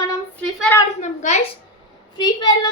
మనం free fire ఆడుతున్నాం guys. Free ఫైర్లో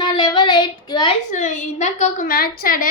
నా లెవెల్ 8 గైస్. ఇందాక ఒక మ్యాచ్ ఆడే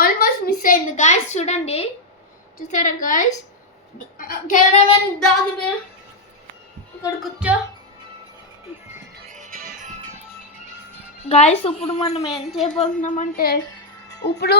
ఆల్మోస్ట్ మిస్ అయింది గైస్. చూసారా గైస్? కెమెరామెన్ దాగి ఇక్కడ కూర్చో గైస్. ఇప్పుడు మనం ఏం చేయబోతున్నామంటే ఇప్పుడు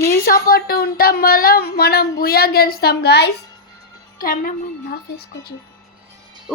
మీ సపోర్ట్ ఉండటం వల్ల మనం బుయా గెలుస్తాం గైస్. కెమెరామెన్ నా ఫేస్ కొంచెం.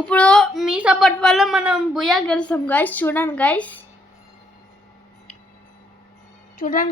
ఇప్పుడు మీ సపోర్ట్ వల్ల మనం బుయా గెలుస్తాం గైస్. చూడండి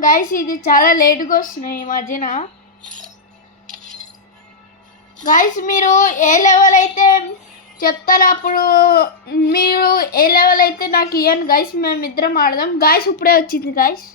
గైస్ ఇది చాలా లేట్గా వస్తున్నాయి ఈ మధ్యన గైస్. మీరు ఏ లెవెల్ అయితే చెప్తారో అప్పుడు మీరు ఏ లెవెల్ అయితే నాకు ఇవ్వండి గైస్. మేమిద్దరం ఆడదాం గైస్. ఇప్పుడే వచ్చింది గైస్.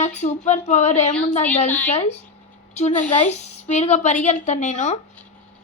నాకు సూపర్ పవర్ ఏముందా గైస్. చూడండి గైస్, స్పీడ్గా పరిగెడతాను నేను.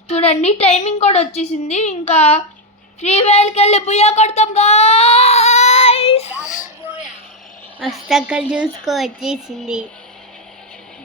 చూడండి టైమింగ్ కూడా వచ్చేసింది. ఇంకా ఫ్రీ ఫైర్కి వెళ్ళి బుయ్యా కొడతాం గైస్. అస్తకల్ చూసుకో వచ్చేసింది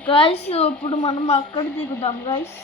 గైస్. ఇప్పుడు మనం అక్కడ దిగుదాం గైస్.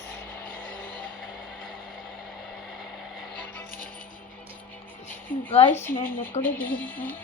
నేను ఎక్కడ దిగుతాను?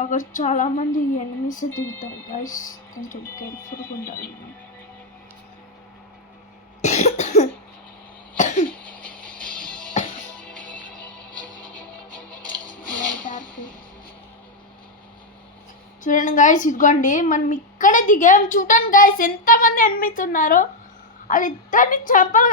అక్కడ చాలా మంది ఎనిమిస్ దిగుతారు గైస్. కొంచెం కేర్ఫుల్గా ఉండాలి. చూడండి గైస్, ఇదిగోండి మనం ఇక్కడే దిగాం. చూడండి గైస్ ఎంతమంది ఎనిమిస్ ఉన్నారో. వాళ్ళిద్దరిని చంపాలి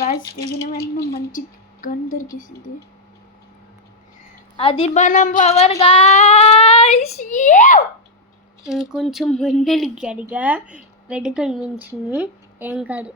గైస్. దిగిన వెంటనే మంచి గన్ దొరికేసింది. అది మనం పవర్ గైస్. కొంచెం ముందడి గడిగా పెట్టుకొని ఏం కాదు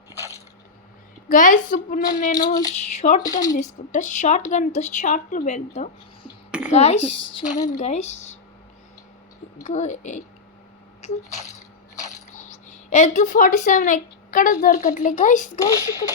గైస్. ఇప్పుడు నేను షార్ట్ గన్ తీసుకుంటా. షార్ట్ గన్తో షార్ట్లు వెళ్తాం గైస్. చూడండి గైస్, AK-47 ఎక్కడ దొరకట్లేదు గైస్. ఇక్కడ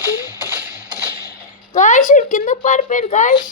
కింద పారిపోయారు గైస్.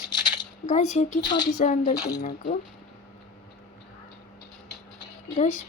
AK-47 దొరికింది నాకు గైస్.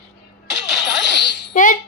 Head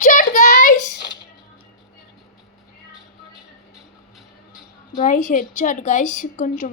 shot guys. కొంచెం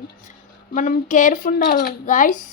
మనం కేర్ఫుల్ ఉండాలి గైస్.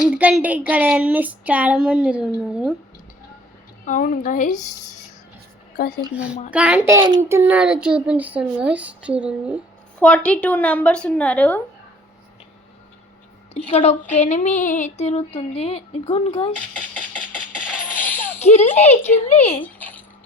ఎందుకంటే ఇక్కడ ఎనిమిస్ చాలా మంది ఉన్నారు. అవును గైస్. కాసేపు కాంటే ఎంత ఉన్నారో చూపిస్తాను గైస్. చూడండి 42 మెంబర్స్ ఉన్నారు. ఇక్కడ ఒక ఎనిమి తిరుగుతుంది. ఇగోండి గైస్.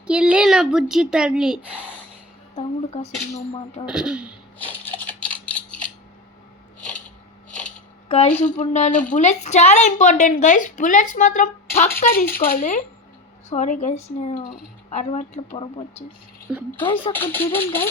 కిల్లి నా బుజ్జి తల్లి. తమ్ముడు కాసేపు నువ్వు మాట్లాడు గైస్. ఇప్పుడు నేను బుల్లెట్స్ చాలా ఇంపార్టెంట్ గైస్. బుల్లెట్స్ మాత్రం పక్కా తీసుకోవాలి. సారీ గైస్, నేను అరవట్లో పొరపాటు గైస్. అక్కడ చూడండి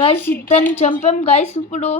గైస్. ఇద్దరిని చంపాం గైస్. ఇప్పుడు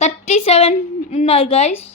37 ఉన్నాయి గైస్.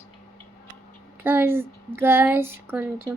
కొంచెం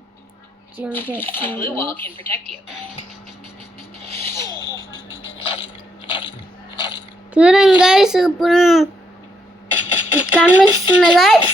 చూడండి గైస్. ఇప్పుడు కనిపిస్తుంది గైస్.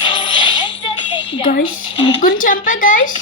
ముగ్గురు చంపా గైస్.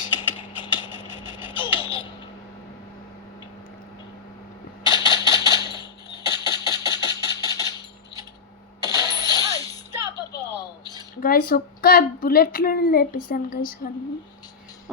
గైస్ ఒక్క బుల్లెట్లోనే లేపిస్తాను గైస్. కానీ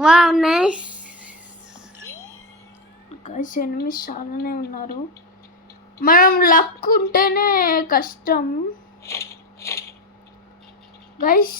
వావ్ నైస్ గైస్. ఎనిమిస్ చాలానే ఉన్నారు. మనం లక్ ఉంటేనే కష్టం గైస్.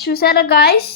చూసారా గైస్?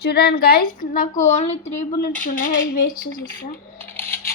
చూడండి గైస్, నాకు ఓన్లీ 3 బుల్లెట్స్ ఉన్నాయి. అవి వేస్ట్ చేసేస్తా.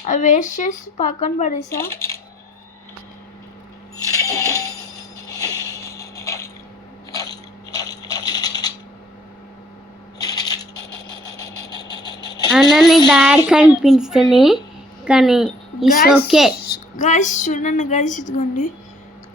అవి వేస్ట్ చేసి పక్కన పడేసా. అన్నీ దారి కనిపిస్తుంది కానీ ఇట్స్ ఓకే గైస్. చూడండి గైస్, ఇదిగోండి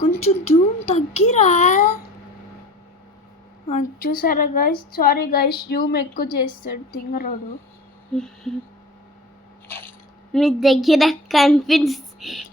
కొంచెం జూమ్ తగ్గిరా. చూసారా గైస్? సారీ గైస్, జూమ్ ఎక్కువ చేస్తాడు తింగరాడు. మీ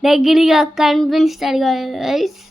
దగ్గరగా కనిపిస్తాడు గైస్.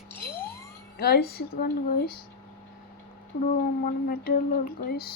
గైస్ ఇదిగోండి గైస్, ఇప్పుడు మన మెటీరియల్ గైస్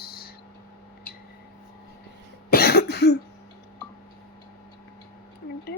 అంటే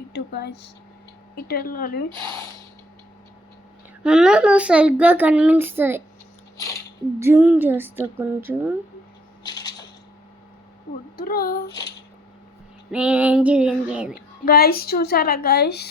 ఇటు గైస్ ఇటు వెళ్ళాలి. అన్న నువ్వు సరిగ్గా కనిపిస్తుంది, జూమ్ చేస్తా కొంచెం. వద్దురా నేనేం జూమ్ చేయను. గైస్ చూసారా గైస్,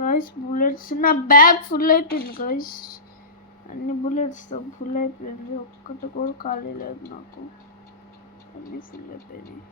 గైస్ బుల్లెట్స్, నా బ్యాగ్ ఫుల్ అయిపోయింది గైస్, అన్ని బుల్లెట్స్తో ఫుల్ అయిపోయింది, ఒక్కటి కూడా ఖాళీ లేదు నాకు, అన్నీ ఫుల్ అయిపోయినాయి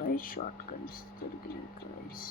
గైస్. షార్ట్ గన్స్ దొరికినాయి గైస్.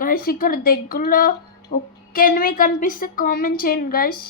గైస్ ఇక్కడ దగ్గరలో ఒక్క ఎనిమిది కనిపిస్తే కామెంట్ చేయండి గైస్.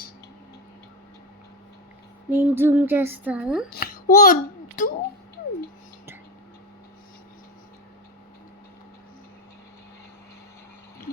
నేను జూమ్ చేస్తాను. వద్దు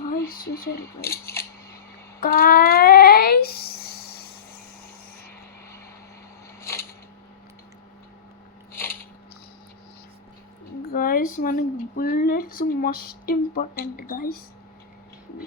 గైస్, చూసారు గైస్, గైస్ గైస్ మనకి bullets must important guys.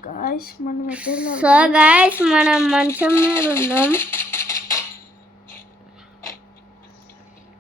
Guys మనం ఎక్కడ సో గైస్ మనం మంచం మీద ఉన్నాం.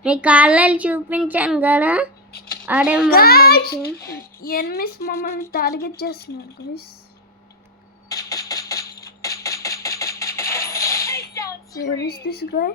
మీ కాళ్ళు చూపించాను కదా, అడే ఎనిమిస్ మమ్మల్ని టార్గెట్ చేస్తున్నారు guys. Where is this guy?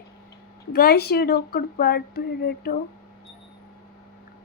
Guys ఈడు ఒక్కడు పాడిపోయాడేటో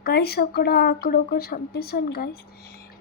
గైస్, అక్కడ ఒకటి చంపేశాను గైస్.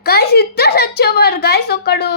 గైస్ ఇద్దరు చచ్చేవారు గైస్, ఒకడు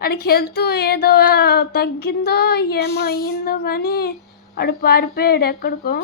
ఆడికి హెల్త్ ఏదో తగ్గిందో ఏమో అయ్యిందో కానీ ఆడు పారిపోయాడు ఎక్కడికో.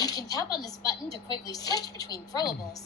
You can tap on this button to quickly switch between throwables.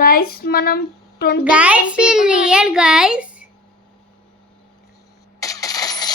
Guys మనం గైస్ లియర్ గైస్,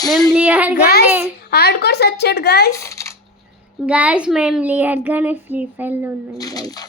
మేము లియర్ గానే ఆడుకోరు సచ్చాడు గైస్. గైస్ మేము లియర్ గానే ఫ్రీ ఫైర్ లో ఉన్నాం గైస్.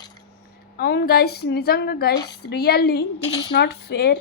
అవును గైస్, నిజంగా guys, really this is not fair,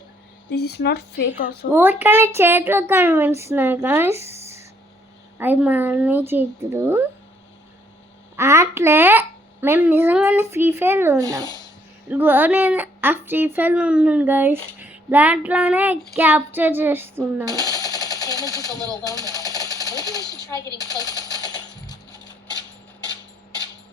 this is not fake also. ఊరికనే చేతులు కనిపిస్తున్నాయి గైస్, అవి మా అన్నయ్య చేతులు. అట్లే మేము నిజంగానే ఫ్రీ ఫైర్లో ఉన్నాం. నేను ఆ ఫ్రీ ఫైర్లో ఉన్నాను గైస్, దాంట్లోనే క్యాప్చర్ చేస్తున్నాం. Damage is a little low now. Maybe we should try getting closer.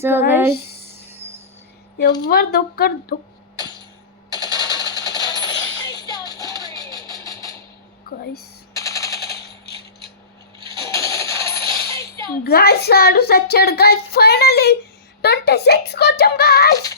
So guys ఎవరు దొక్కరు గైస్. గైస్ ఆడు సచ్చాడు గైస్. ఫైనల్లీ 26 కి వచ్చాం గైస్.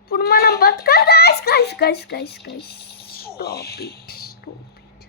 ఇప్పుడు మనం బతకాలి guys. Guys guys guys guys stop it, stop it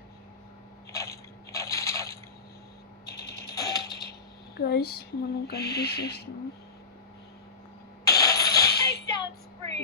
guys. మనం కనిపిస్తున్నాం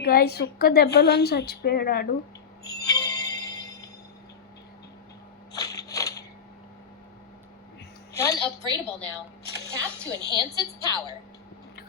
గైస్. ఒక్క దెబ్బలో చచ్చిపోయాడు. Gun upgradable now. Tap to enhance its power.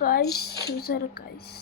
Guys చూసారు గైస్,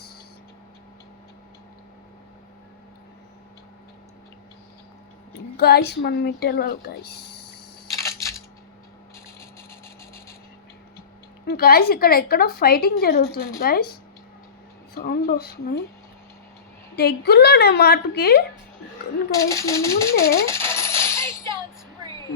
గైస్ మనం ఇట్టెళ్ళాలి గైస్. గైస్ ఇక్కడ ఎక్కడో ఫైటింగ్ జరుగుతుంది గైస్, సౌండ్ వస్తుంది దగ్గరలోనే మాటకి గైస్.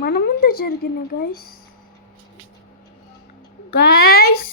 మన ముందే జరిగినాయి గైస్. గైస్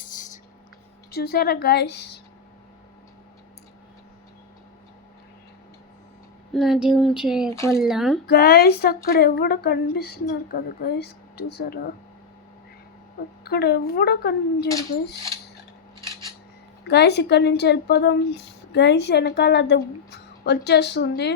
చూసారా గైస్, నా జూమ్ చేయకుండా గైస్ అక్కడ ఎవడో కనిపిస్తున్నారు కదా గైస్, చూసారా అక్కడ ఎవడో కనిపించారు గైస్. గైస్ ఇక్కడ నుంచి వెళ్ళిపోదాం గైస్, వెనకాల అది వచ్చేస్తుంది.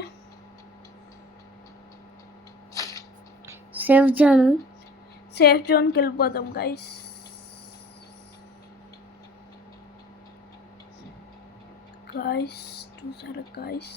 సేఫ్ జోన్కి వెళ్ళిపోదాం గైస్. గైస్ చూసారా గైస్,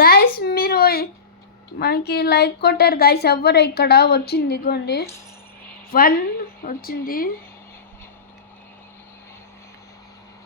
గైస్ మీరు మనకి లైక్ కొట్టారు గైస్, ఎవరు ఇక్కడ వచ్చింది ఇగోండి 1 వచ్చింది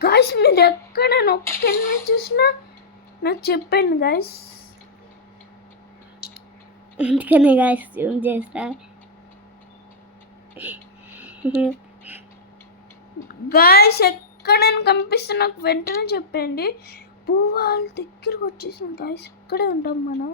గైస్. మీరు ఎక్కడ ఒక్క ఎనిమిది చూసినా నాకు చెప్పండి గైస్. అందుకనే గాయస్ జూమ్ చేస్తా. గాయస్ ఎక్కడైనా కనిపిస్తే నాకు వెంటనే చెప్పండి. వాళ్ళ దగ్గరకు వచ్చేసాం గాయస్. ఇక్కడే ఉంటాం మనం.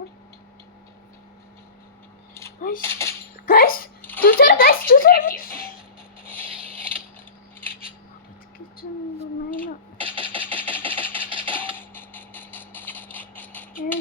గాయస్ గాయస్ చూసారు గాయస్, చూసారు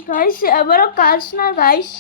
గాయస్. ఎవరో కాల్చున్నారు గాయస్.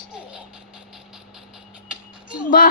బా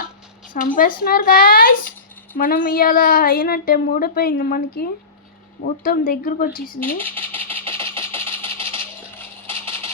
చంపేస్తున్నారు గాయస్. మనం ఇవాళ అయినట్టే మూడిపోయింది మనకి. మొత్తం దగ్గరకు వచ్చేసింది.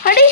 అడి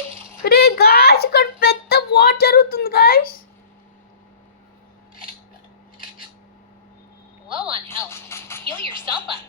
అరే గాయస్, ఇక్కడ పెద్ద వార్ జరుగుతుంది guys. Low on health. Heal yourself up.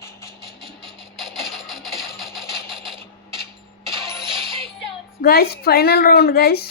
Guys final round guys.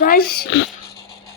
Guys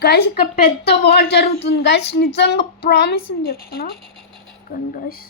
guys ఇక్కడ పెద్ద వార్ జరుగుతుంది గాయస్. నిజంగా ప్రామిస్ అని చెప్తున్నా. కానీ గాయస్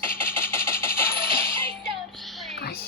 గాయస్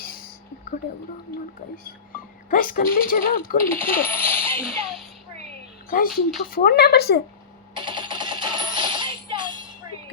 ఇక్కడ ఎవడో ఉన్నాడు గాయస్. గాయస్ కనిపించాడా? అనుకోండి ఇక్కడే గాయస్. ఇంకా ఫోన్ నెంబర్స్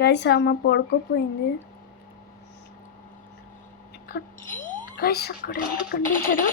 గాయస్. అమ్మ పడుకోపోయింది గాయస్. అక్కడ ఎవరు కనిపించాడు?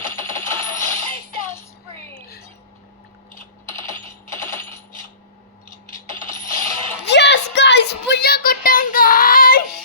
yes guys పుయ్య కొట్టాం గాయస్.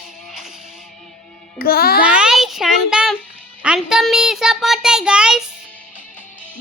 గాయస్ అంత మీ సపోర్టే గాయస్.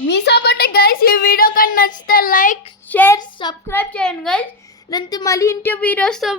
మీ సపోర్టే గాయస్. ఈ వీడియో కానీ నచ్చితే లైక్, షేర్, సబ్స్క్రైబ్ చేయండి గాయస్. లేదంటే మళ్ళీ ఇంటి వీడియోస్తో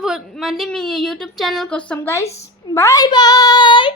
మళ్ళీ మీ యూట్యూబ్ ఛానల్కి వస్తాం గాయస్. Bye bye.